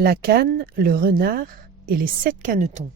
La canne, le renard et les 7 canetons.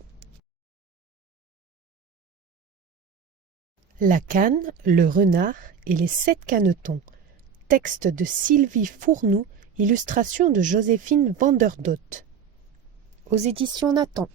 La canne, le renard et les 7 canetons. Texte de Sylvie Fournoux, illustration de Joséphine Vanderdot. Aux éditions Nathan.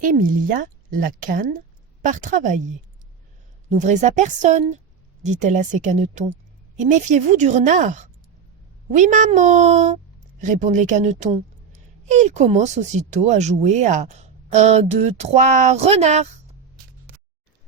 Emilia, la canne, part travailler. « N'ouvrez à personne, dit-elle à ses canetons, et méfiez-vous du renard. »« Oui, maman, répondent les canetons, et ils commencent aussitôt à jouer à 1, 2, 3, renard.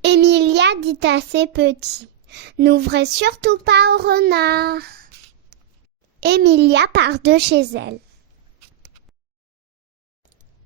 Emilia dit à ses petits, « N'ouvrez surtout pas au renard. » Emilia part de chez elle.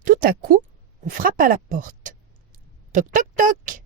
Tout à coup, on frappe à la porte. Toc, toc, toc.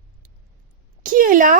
« Qui est là ?»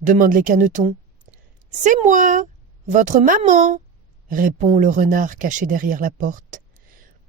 demandent les canetons. « C'est moi, votre maman, » répond le renard caché derrière la porte.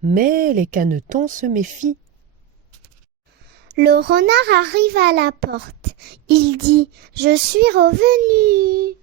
Mais les canetons se méfient. Le renard arrive à la porte. Il dit, « Je suis revenu. »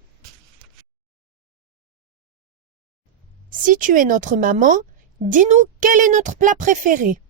Si tu es notre maman, dis-nous quel est notre plat préféré.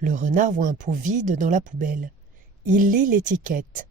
Le renard voit un pot vide dans la poubelle. Il lit l'étiquette.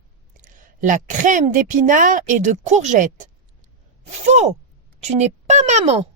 La crème d'épinards et de courgettes. Faux! Tu n'es pas maman!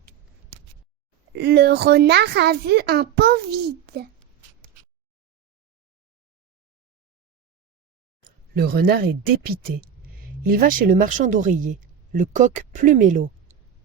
Le renard a vu un pot vide. Le renard est dépité. Il va chez le marchand d'oreillers, le coq Plumélo.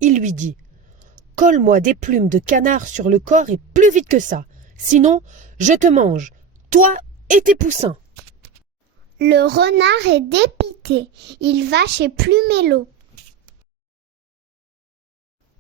Il lui dit « Colle-moi des plumes de canard sur le corps et plus vite que ça, sinon je te mange, toi et tes poussins. » Le renard est dépité. Il va chez Plumélo.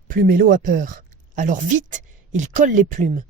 Plumélo a peur. Alors vite, il colle les plumes.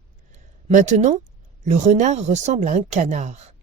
Maintenant, le renard ressemble à un canard.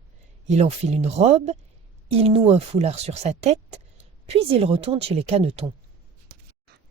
Il enfile une robe, il noue un foulard sur sa tête, puis il retourne chez les canetons.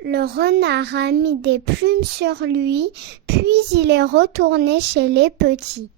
Le renard a mis des plumes sur lui, puis il est retourné chez les petits.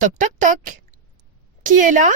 Toc, toc, toc. Qui est là ?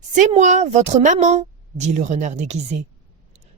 C'est moi, votre maman, dit le renard déguisé.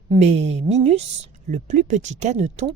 Mais Minus, le plus petit caneton,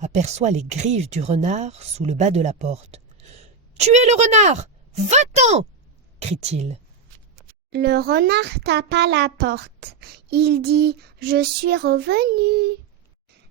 aperçoit les griffes du renard sous le bas de la porte. « Tuez le renard ! Va-t'en » crie-t-il. Le renard tape à la porte. Il dit « Je suis revenu. »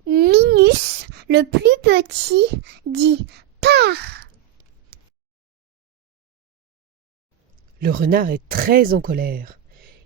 Minus, le plus petit, dit « Pars !» Le renard est très en colère.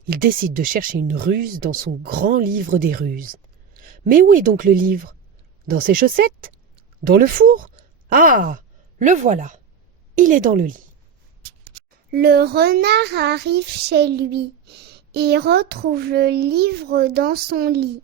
Il décide de chercher une ruse dans son grand livre des ruses. Mais où est donc le livre ? Dans ses chaussettes ? Dans le four ? Ah, le voilà. Il est dans le lit. Le renard arrive chez lui et retrouve le livre dans son lit.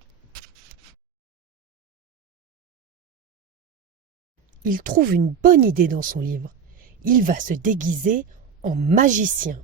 Il trouve une bonne idée dans son livre. Il va se déguiser en magicien.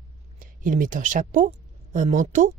Il met un chapeau, un manteau,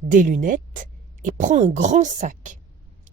des lunettes et prend un grand sac.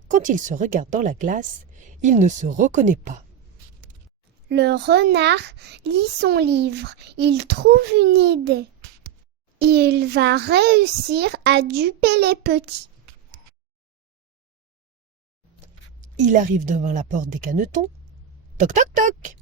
Quand il se regarde dans la glace, il ne se reconnaît pas. Le renard lit son livre. Il trouve une idée. Il va réussir à duper les petits. Il arrive devant la porte des canetons. Toc toc toc.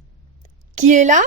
Qui est là ?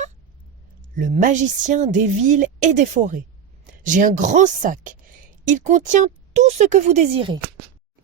Le magicien des villes et des forêts. J'ai un grand sac. Il contient tout ce que vous désirez.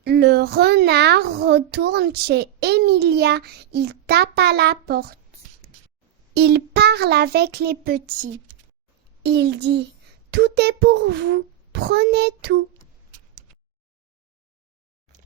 Le renard retourne chez Emilia. Il tape à la porte. Il parle avec les petits. Il dit « Tout est pour vous, prenez tout. »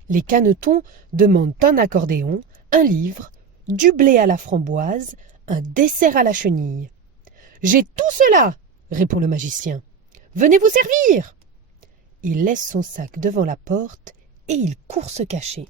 Les canetons demandent un accordéon, un livre, du blé à la framboise, un dessert à la chenille. « J'ai tout cela !» répond le magicien. « Venez vous servir !» Il laisse son sac devant la porte et il court se cacher.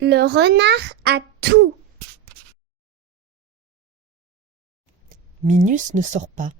Le renard a tout. Minus ne sort pas,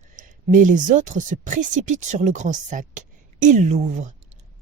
mais les autres se précipitent sur le grand sac. Ils l'ouvrent.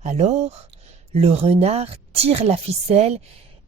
Alors, le renard tire la ficelle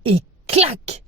et clac !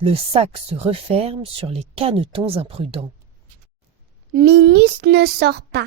Le sac se referme sur les canetons imprudents. Minus ne sort pas.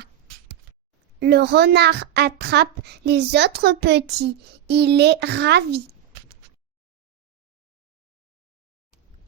Le renard attrape les autres petits. Il est ravi.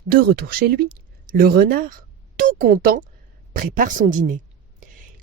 De retour chez lui, le renard, tout content, prépare son dîner.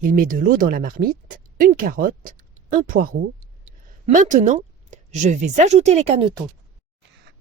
Il met de l'eau dans la marmite, une carotte, un poireau. Maintenant, je vais ajouter les canetons.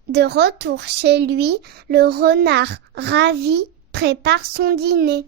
De retour chez lui, le renard, ravi, prépare son dîner.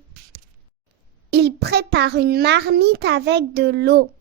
Il prépare une marmite avec de l'eau.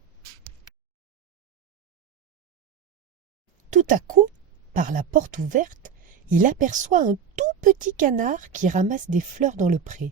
Tout à coup, par la porte ouverte, il aperçoit un tout petit canard qui ramasse des fleurs dans le pré.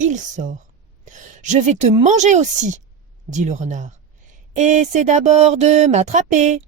Il sort. « Je vais te manger aussi !» dit le renard. « Essaie d'abord de m'attraper !»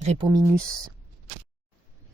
répond Minus.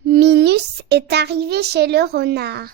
Minus est arrivé chez le renard.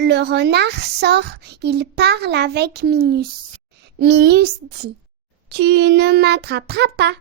Le renard sort, il parle avec Minus. Minus dit « Tu ne m'attraperas pas !»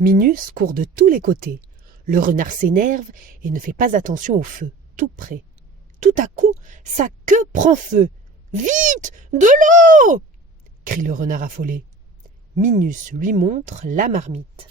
Minus court de tous les côtés. Le renard s'énerve et ne fait pas attention au feu, tout près. Tout à coup, sa queue prend feu. « Vite, de l'eau !» crie le renard affolé. Minus lui montre la marmite.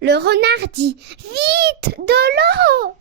Le renard dit « Vite, de l'eau !»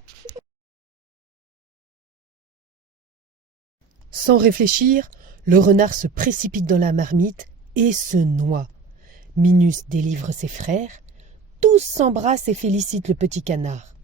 Sans réfléchir, le renard se précipite dans la marmite et se noie. Minus délivre ses frères. Tous s'embrassent et félicitent le petit canard.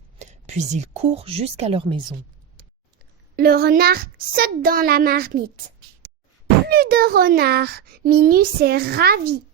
Puis ils courent jusqu'à leur maison. Le renard saute dans la marmite. Plus de renards. Minus est ravi.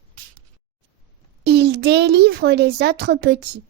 Il délivre les autres petits.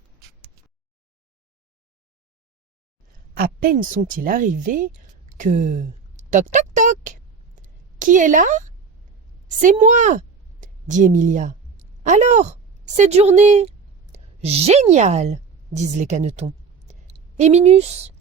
À peine sont-ils arrivés que... Toc toc toc! Qui est là? C'est moi, dit Emilia. Alors, cette journée? Génial, disent les canetons. Et Minus?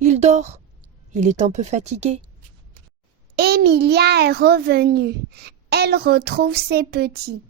Il dort. Il est un peu fatigué. Emilia est revenue. Elle retrouve ses petits.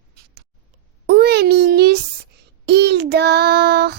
Où est Minus? Il dort.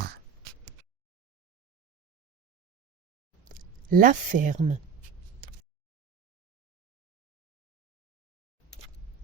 La ferme.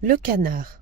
Le canard.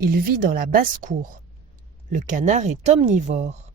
Il vit dans la basse-cour. Le canard est omnivore.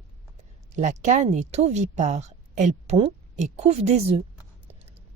La cane est ovipare. Elle pond et couve des œufs.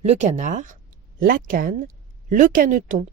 Le canard, la cane, le caneton.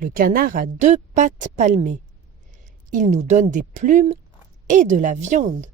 Le canard a 2 pattes palmées. Il nous donne des plumes et de la viande.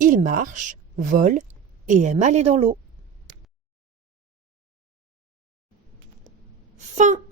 Il marche, vole et aime aller dans l'eau. Fin.